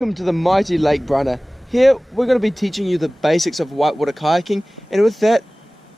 Welcome to the mighty Lake Brunner. Here we're going to be teaching you the basics of whitewater kayaking, and with that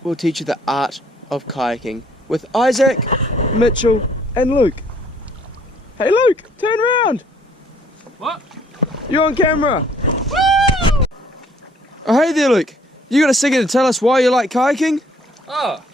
we'll teach you the art of kayaking with Isaac, Mitchell and Luke. Hey Luke, turn around! What? You're on camera! Woo! Oh, hey there Luke, you got a second to tell us why you like kayaking? Oh,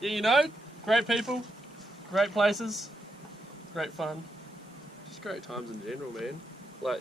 yeah, you know, great people, great places, great fun, just great times in general, man. Like,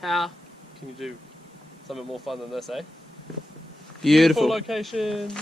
how can you do something more fun than this, eh? Beautiful. Location.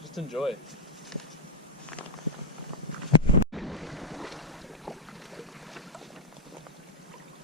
Just enjoy.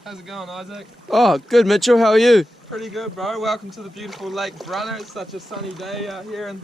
How's it going, Isaac? Oh, good Mitchell, how are you? Pretty good, bro. Welcome to the beautiful Lake Brunner. It's such a sunny day out here in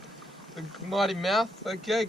the mighty mouth. Okay,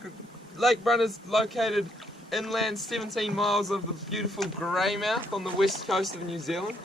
Lake Brunner's located inland 17 miles of the beautiful Greymouth on the west coast of New Zealand.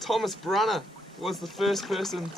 Thomas Brunner was the first person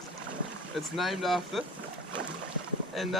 it's named after. And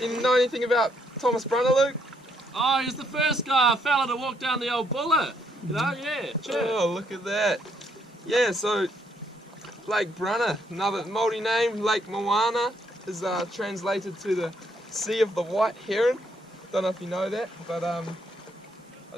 you know anything about Thomas Brunner, Luke? Oh, he's the first fella to walk down the old bullet. You know, yeah, sure. Oh, look at that. Yeah, so Lake Brunner, another Māori name, Lake Moana, is translated to the Sea of the White Heron. Don't know if you know that, but a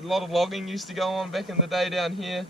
lot of logging used to go on back in the day down here,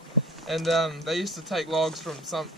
and they used to take logs from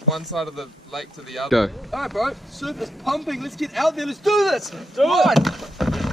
one side of the lake to the other. Go. Alright bro, surf is pumping, let's get out there, let's do this! Do it!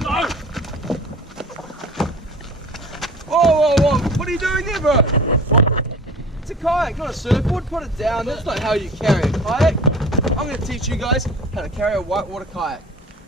Go! Whoa, whoa, whoa, what are you doing there bro? It's a kayak, not a surfboard, put it down, that's not how you carry a kayak. I'm going to teach you guys how to carry a whitewater kayak.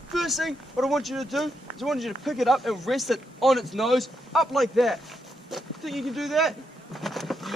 First thing, what I want you to do is I want you to pick it up and rest it on its nose, up like that. Think you can do that?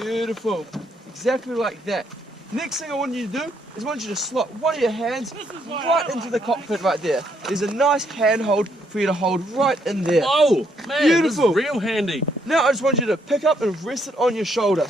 Beautiful. Exactly like that. Next thing I want you to do is I want you to slot one of your hands right into the cockpit right there. There's a nice handhold for you to hold right in there. Oh, man, beautiful. This is real handy. Now I just want you to pick up and rest it on your shoulder.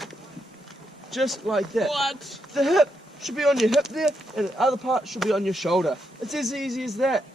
Just like that. What? The hip should be on your hip there, and the other part should be on your shoulder. It's as easy as that.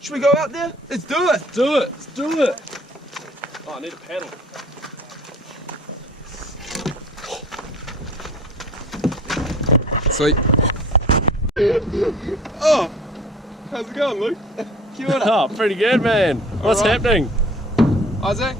Should we go out there? Let's do it! Let's do it! Let's do it! Oh, I need a paddle. Sweet. Oh! How's it going, Luke? Oh, pretty good, man. What's happening? Isaac,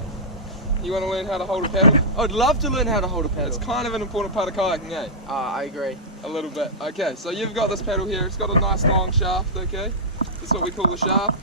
you want to learn how to hold a paddle? I'd love to learn how to hold a paddle. It's kind of an important part of kayaking, eh? I agree. A little bit. Okay, so you've got this paddle here. It's got a nice long shaft, okay? That's what we call the shaft.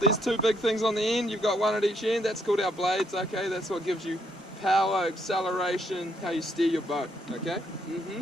These two big things on the end, you've got one at each end. That's called our blades, okay? That's what gives you power, acceleration, how you steer your boat, okay?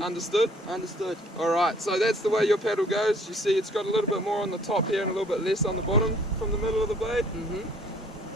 Understood? Understood. Alright, so that's the way your paddle goes. You see it's got a little bit more on the top here and a little bit less on the bottom from the middle of the blade.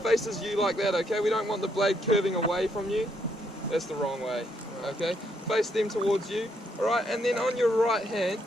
Faces you like that, okay? We don't want the blade curving away from you. That's the wrong way, okay? Face them towards you, alright? And then on your right hand,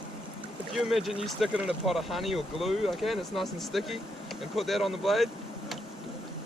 if you imagine you stick it in a pot of honey or glue, okay, and it's nice and sticky, and put that on the blade,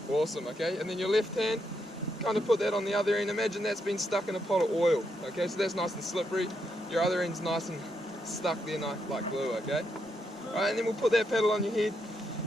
awesome, okay? And then your left hand, kind of put that on the other end. Imagine that's been stuck in a pot of oil, okay? So that's nice and slippery. Your other end's nice and stuck there like glue, okay? Alright, and then we'll put that paddle on your head,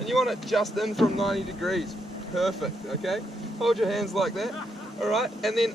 and you want it just in from 90 degrees. Perfect, okay? Hold your hands like that, alright? And then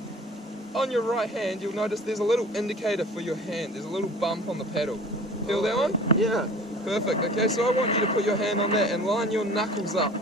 on your right hand, you'll notice there's a little indicator for your hand. There's a little bump on the paddle. Feel that one? Yeah. Perfect, okay? So I want you to put your hand on that and line your knuckles up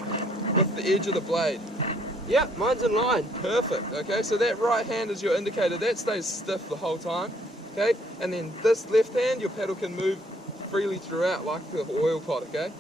with the edge of the blade. Yeah, mine's in line. Perfect, okay? So that right hand is your indicator. That stays stiff the whole time, okay? And then this left hand, your paddle can move freely throughout like the oil pot, okay?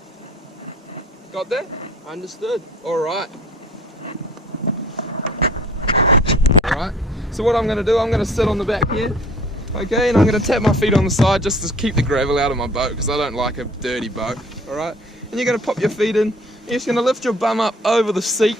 Got that? Understood. Alright. Alright. So what I'm going to do, I'm going to sit on the back here, okay, and I'm going to tap my feet on the side just to keep the gravel out of my boat because I don't like a dirty boat, alright? And you're going to pop your feet in, you're just going to lift your bum up over the seat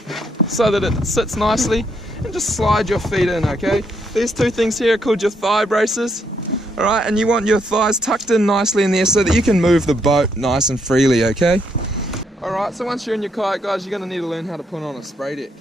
so that it sits nicely and just slide your feet in, okay? These two things here are called your thigh braces, alright, and you want your thighs tucked in nicely in there so that you can move the boat nice and freely, okay? Alright, so once you're in your kayak, guys, you're going to need to learn how to put on a spray deck.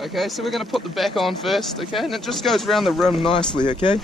Okay, so we're going to put the back on first, okay, and it just goes around the rim nicely, okay?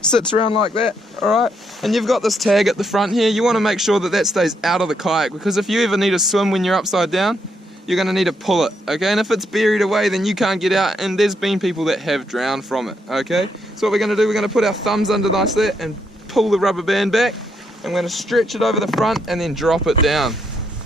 Sits around like that, alright? And you've got this tag at the front here. You want to make sure that that stays out of the kayak because if you ever need to swim when you're upside down, you're going to need to pull it, okay? And if it's buried away, then you can't get out, and there's been people that have drowned from it, okay? So what we're going to do, we're going to put our thumbs under there and pull the rubber band back, and we're going to stretch it over the front and then drop it down.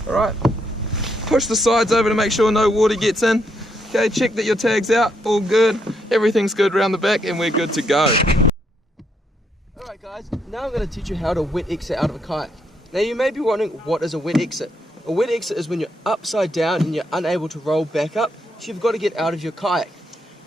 Alright, push the sides over to make sure no water gets in. Okay, check that your tag's out, all good, everything's good around the back, and we're good to go. Alright guys, now I'm going to teach you how to wet exit out of a kayak. Now you may be wondering, what is a wet exit? A wet exit is when you're upside down and you're unable to roll back up, so you've got to get out of your kayak.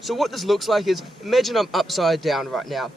So what this looks like is, imagine I'm upside down right now.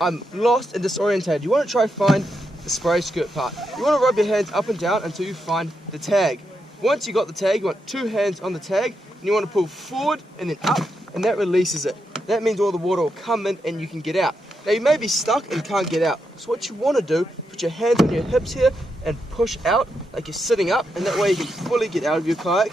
I'm lost and disorientated. You want to try find the spray skirt part. You want to rub your hands up and down until you find the tag. Once you got the tag, you want 2 hands on the tag, and you want to pull forward and then up, and that releases it. That means all the water will come in and you can get out. Now you may be stuck and can't get out. So what you want to do, put your hands on your hips here and push out like you're sitting up, and that way you can fully get out of your kayak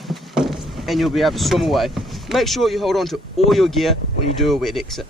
and you'll be able to swim away. Make sure you hold on to all your gear when you do a wet exit.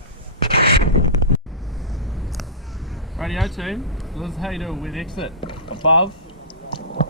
Radio team, so this is how you do a wet exit. Above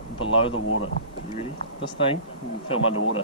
and below the water. You ready? This thing, you can film underwater.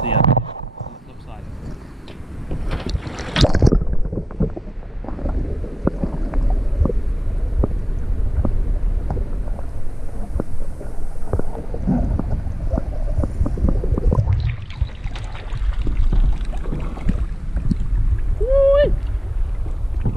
See ya. Flip side.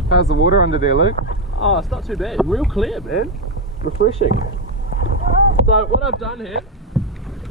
How's the water under there, Luke? Oh, it's not too bad. Real clear, man. Refreshing. So what I've done here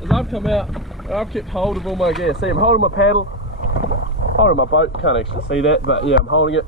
is I've come out and I've kept hold of all my gear. See, I'm holding my paddle, holding my boat. Can't actually see that, but yeah, I'm holding it.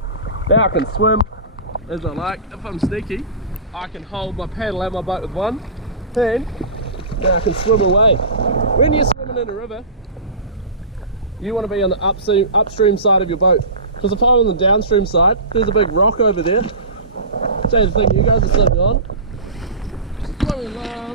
Now I can swim as I like. If I'm sneaky, I can hold my paddle and my boat with one hand. Now I can swim away. When you're swimming in a river, you want to be on the upstream side of your boat. Because if I'm on the downstream side, there's a big rock over there. Same thing you guys are sitting on.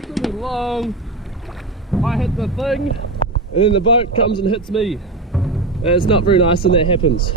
Swimming long. I hit the thing, and then the boat comes and hits me. And it's not very nice when that happens.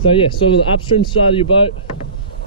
So yeah, swim on the upstream side of your boat,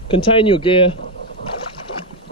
contain your gear,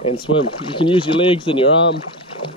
and swim. You can use your legs and your arm,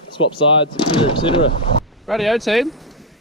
swap sides, etc, etc. Radio team.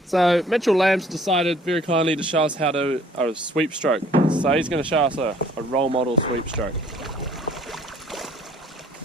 So Mitchell Lamb's decided very kindly to show us how to a sweep stroke. So he's going to show us a role model sweep stroke.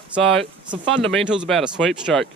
So some fundamentals about a sweep stroke.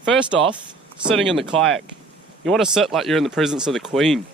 First off, sitting in the kayak. You want to sit like you're in the presence of the Queen.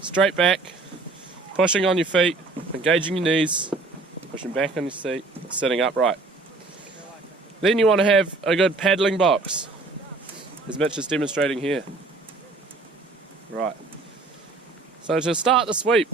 Straight back, pushing on your feet, engaging your knees, pushing back on your seat, sitting upright. Then you want to have a good paddling box, as Mitch is demonstrating here. Right, so to start the sweep,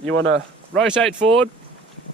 you want to rotate forward,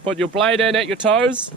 put your blade in at your toes,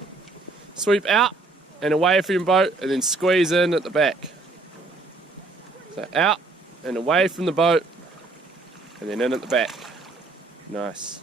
sweep out and away from your boat, and then squeeze in at the back. So out and away from the boat, and then in at the back. Nice.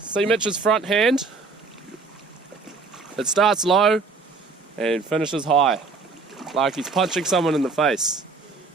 See Mitch's front hand? It starts low and finishes high, like he's punching someone in the face.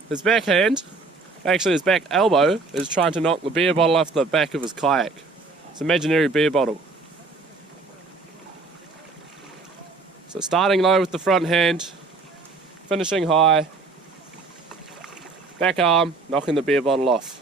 His backhand, actually his back elbow, is trying to knock the beer bottle off the back of his kayak. It's an imaginary beer bottle. So starting low with the front hand, finishing high, back arm, knocking the beer bottle off.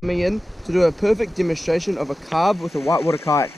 Coming in to do a perfect demonstration of a carb with a whitewater kayak.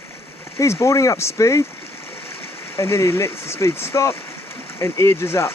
He's building up speed, and then he lets the speed stop and edges up.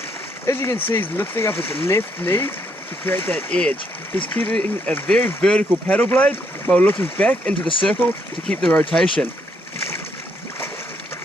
As you can see, he's lifting up his left knee to create that edge. He's keeping a very vertical paddle blade while looking back into the circle to keep the rotation.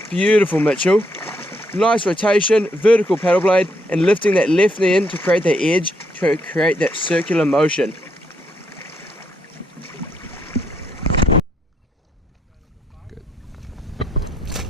Beautiful, Mitchell. Nice rotation, vertical paddle blade, and lifting that left knee in to create that edge, to create that circular motion.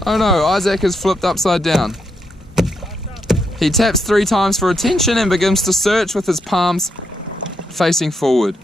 Oh no, Isaac is flipped upside down. He taps 3 times for attention and begins to search with his palms facing forward.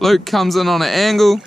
Luke comes in on an angle.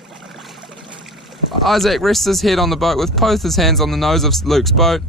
Isaac rests his head on the boat with both his hands on the nose of Luke's boat,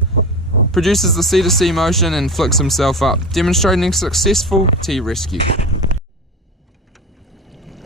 produces the C-to-C motion and flicks himself up, demonstrating successful T-rescue.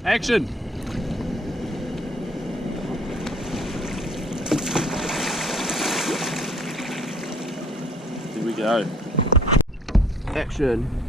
Action! Here we go. Action.